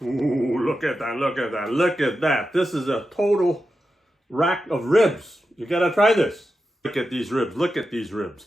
Ooh, look at that, look at that, look at that. This is a total rack of ribs. You gotta try this. Look at these ribs, look at these ribs.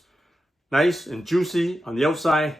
Nice and juicy on the outside,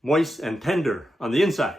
moist and tender on the inside.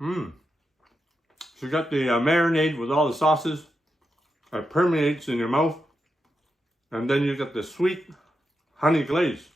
So you got the marinade with all the sauces. It permeates in your mouth. And then you got the sweet honey glaze.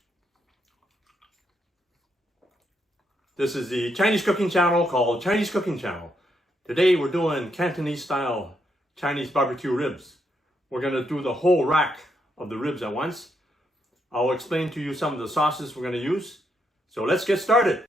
This is the Chinese cooking channel called Chinese Cooking Channel. Today we're doing Cantonese style Chinese barbecue ribs. We're gonna do the whole rack of the ribs at once. I'll explain to you some of the sauces we're gonna use. So let's get started.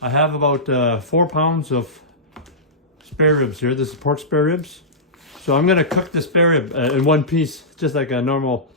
I have about 4 pounds of spare ribs here. This is pork spare ribs. So I'm gonna cook the spare rib in one piece, just like a normal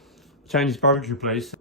Chinese barbecue place.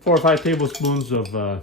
Four or 5 tablespoons of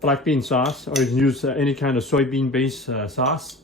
black bean sauce, or you can use any kind of soybean based sauce.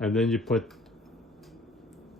And then you put,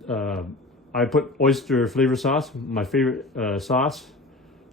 I put oyster flavor sauce, my favorite sauce.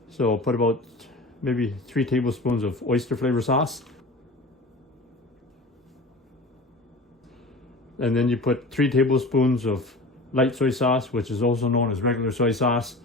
So I'll put about maybe 3 tablespoons of oyster flavor sauce. And then you put 3 tablespoons of light soy sauce, which is also known as regular soy sauce.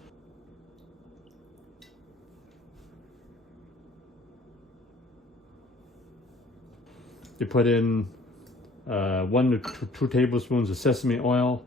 You put in 1 to 2 tablespoons of sesame oil.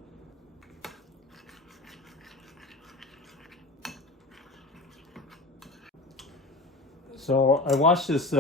So I washed this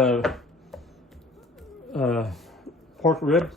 pork rib.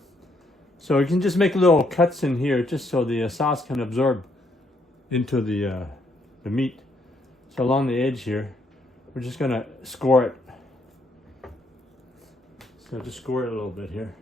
So you can just make little cuts in here just so the sauce can absorb into the meat. So along the edge here, we're just gonna score it. So just score it a little bit here.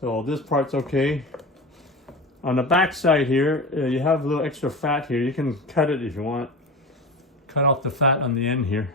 So this part's okay. On the back side here, you have a little extra fat here. You can cut it if you want. Cut off the fat on the end here.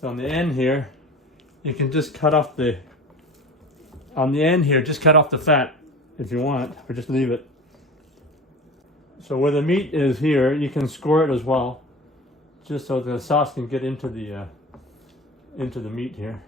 So on the end here, you can just cut off the, on the end here, just cut off the fat if you want, or just leave it. So where the meat is here, you can score it as well, just so the sauce can get into the meat here.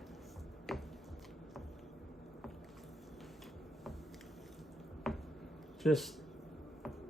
Just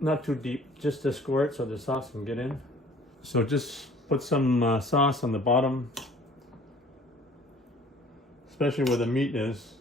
not too deep, just to squirt so the sauce can get in. So just put some sauce on the bottom, especially where the meat is.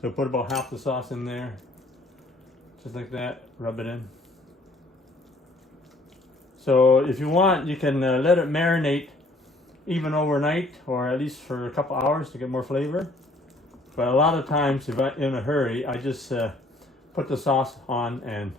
So put about half the sauce in there, just like that, rub it in. So if you want, you can let it marinate even overnight, or at least for a couple hours to get more flavor. But a lot of times, if I'm in a hurry, I just put the sauce on and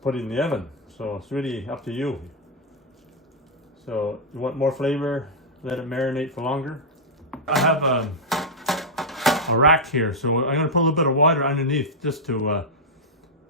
put it in the oven. So it's really up to you. So you want more flavor, let it marinate for longer. I have a rack here, so I'm going to put a little bit of water underneath just for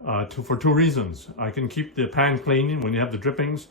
2 reasons. I can keep the pan clean when you have the drippings.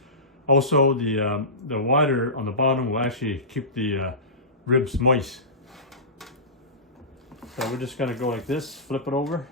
Also, the water on the bottom will actually keep the ribs moist. So we're just going to go like this, flip it over.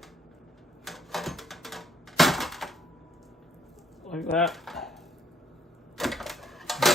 Like that.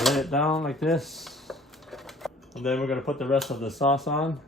Lay it down like this. And then we're going to put the rest of the sauce on.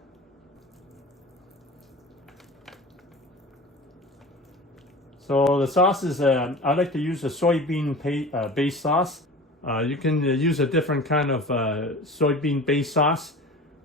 So the sauce is, I like to use a soybean based sauce. You can use a different kind of soybean based sauce.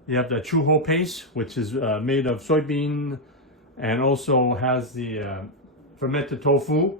You have the chuho paste, which is made of soybean and also has the fermented tofu.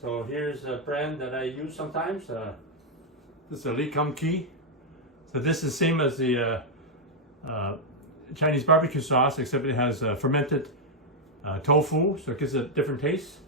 So here's a brand that I use sometimes. This is a Li Kum Ki. So this is same as the Chinese barbecue sauce, except it has fermented tofu, so it gives a different taste.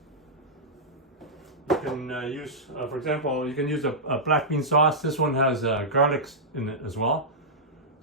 You can use, for example, you can use a black bean sauce. This one has garlic in it as well.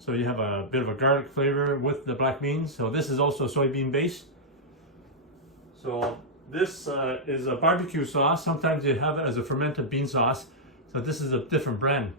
So you have a bit of a garlic flavor with the black beans. So this is also soybean based. So this is a barbecue sauce. Sometimes you have it as a fermented bean sauce. So this is a different brand.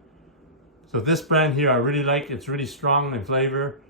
So this brand here I really like. It's really strong in flavor.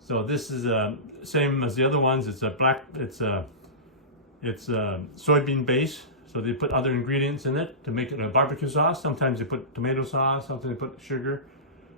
So this is same as the other ones. It's soybean base. So they put other ingredients in it to make it a barbecue sauce. Sometimes they put tomato sauce. Sometimes they put sugar.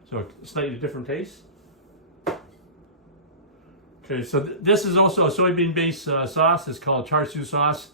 So slightly different taste. Okay, so this is also a soybean based sauce. It's called char siu sauce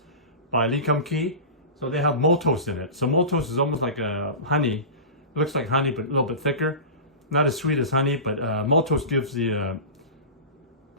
by Lee Kum Kee. So they have maltose in it. So maltose is almost like a honey. It looks like honey, but a little bit thicker. Not as sweet as honey, but maltose gives the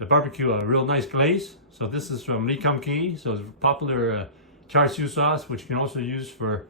barbecue a real nice glaze. So this is from Lee Kum Kee. So it's a popular char siu sauce, which you can also use for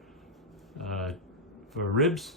ribs.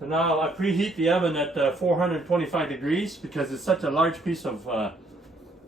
So now I preheat the oven at 425 degrees because it's such a large piece of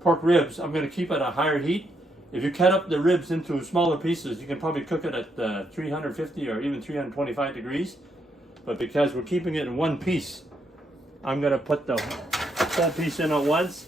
pork ribs. I'm going to keep it at a higher heat. If you cut up the ribs into smaller pieces, you can probably cook it at 350 or even 325 degrees. But because we're keeping it in one piece, I'm going to put the whole piece in at once.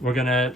We're going to,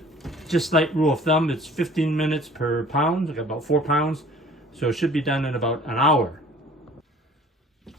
just like rule of thumb, it's 15 minutes per pound, like about 4 pounds. So it should be done in about an hour.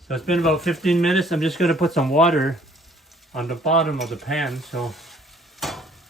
So it's been about 15 minutes. I'm just going to put some water on the bottom of the pan. So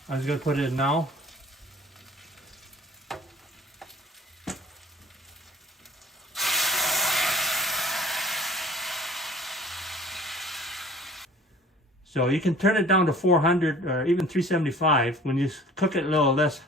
I'm just going to put it in now. So you can turn it down to 400 or even 375. When you cook it a little less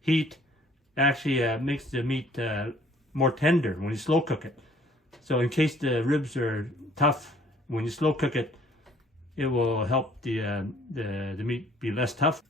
heat, it actually makes the meat more tender when you slow cook it. So in case the ribs are tough, when you slow cook it, it will help the meat be less tough.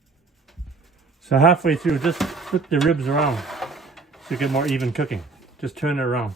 So halfway through, just flip the ribs around so you get more even cooking. Just turn it around.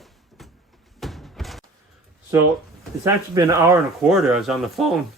So it's actually been an hour and a quarter. I was on the phone.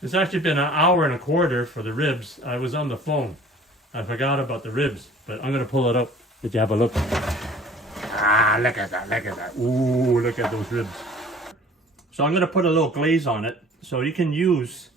It's actually been an hour and a quarter for the ribs. I was on the phone. I forgot about the ribs, but I'm going to pull it up. Did you have a look? Ah, look at that, look at that. Ooh, look at those ribs. So I'm going to put a little glaze on it. So you can use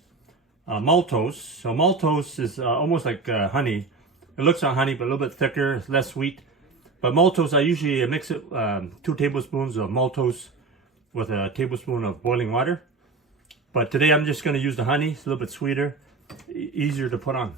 maltose. So maltose is almost like honey. It looks like honey, but a little bit thicker, it's less sweet. But maltose, I usually mix it 2 tablespoons of maltose with a tablespoon of boiling water. But today I'm just going to use the honey. It's a little bit sweeter, easier to put on.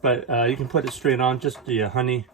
But you can put it straight on, just the honey.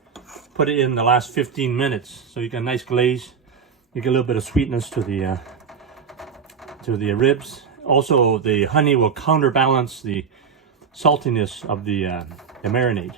Put it in the last 15 minutes, so you get a nice glaze. You get a little bit of sweetness to the ribs. Also, the honey will counterbalance the saltiness of the marinade.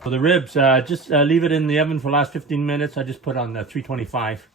For the ribs, just leave it in the oven for the last 15 minutes. I just put on 325.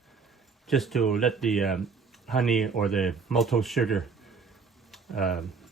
Just to let the honey or the maltose sugar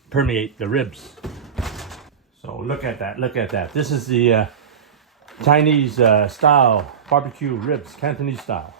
permeate the ribs. So look at that, look at that. This is the Chinese style barbecue ribs, Cantonese style.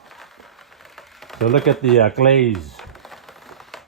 So look at the glaze.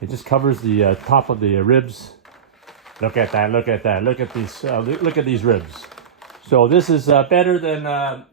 It just covers the top of the ribs. Look at that, look at that, look at these ribs. So this is better than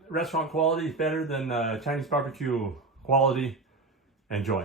restaurant quality, better than Chinese barbecue quality. Enjoy.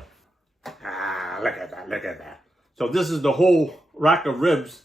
Ah, look at that, look at that. So this is the whole rack of ribs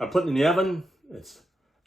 I put in the oven. It's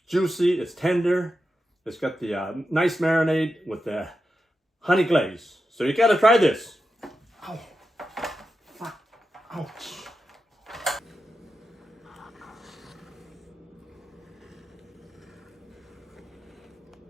juicy, it's tender. It's got the nice marinade with the honey glaze. So you gotta try this. Ow. Fuck. Ouch.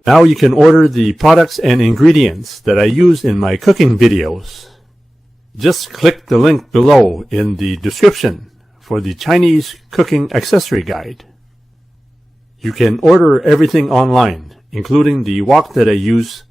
Now you can order the products and ingredients that I use in my cooking videos. Just click the link below in the description for the Chinese cooking accessory guide. You can order everything online, including the wok that I use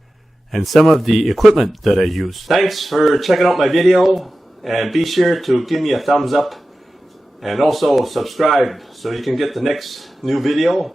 and some of the equipment that I use. Thanks for checking out my video, and be sure to give me a thumbs up and also subscribe so you can get the next new video.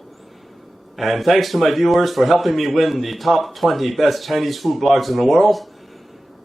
And thanks to my viewers for helping me win the top 20 best Chinese food blogs in the world.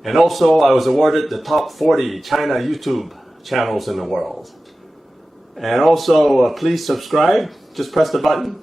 And also, I was awarded the top 40 China YouTube channels in the world. And also, please subscribe. Just press the button.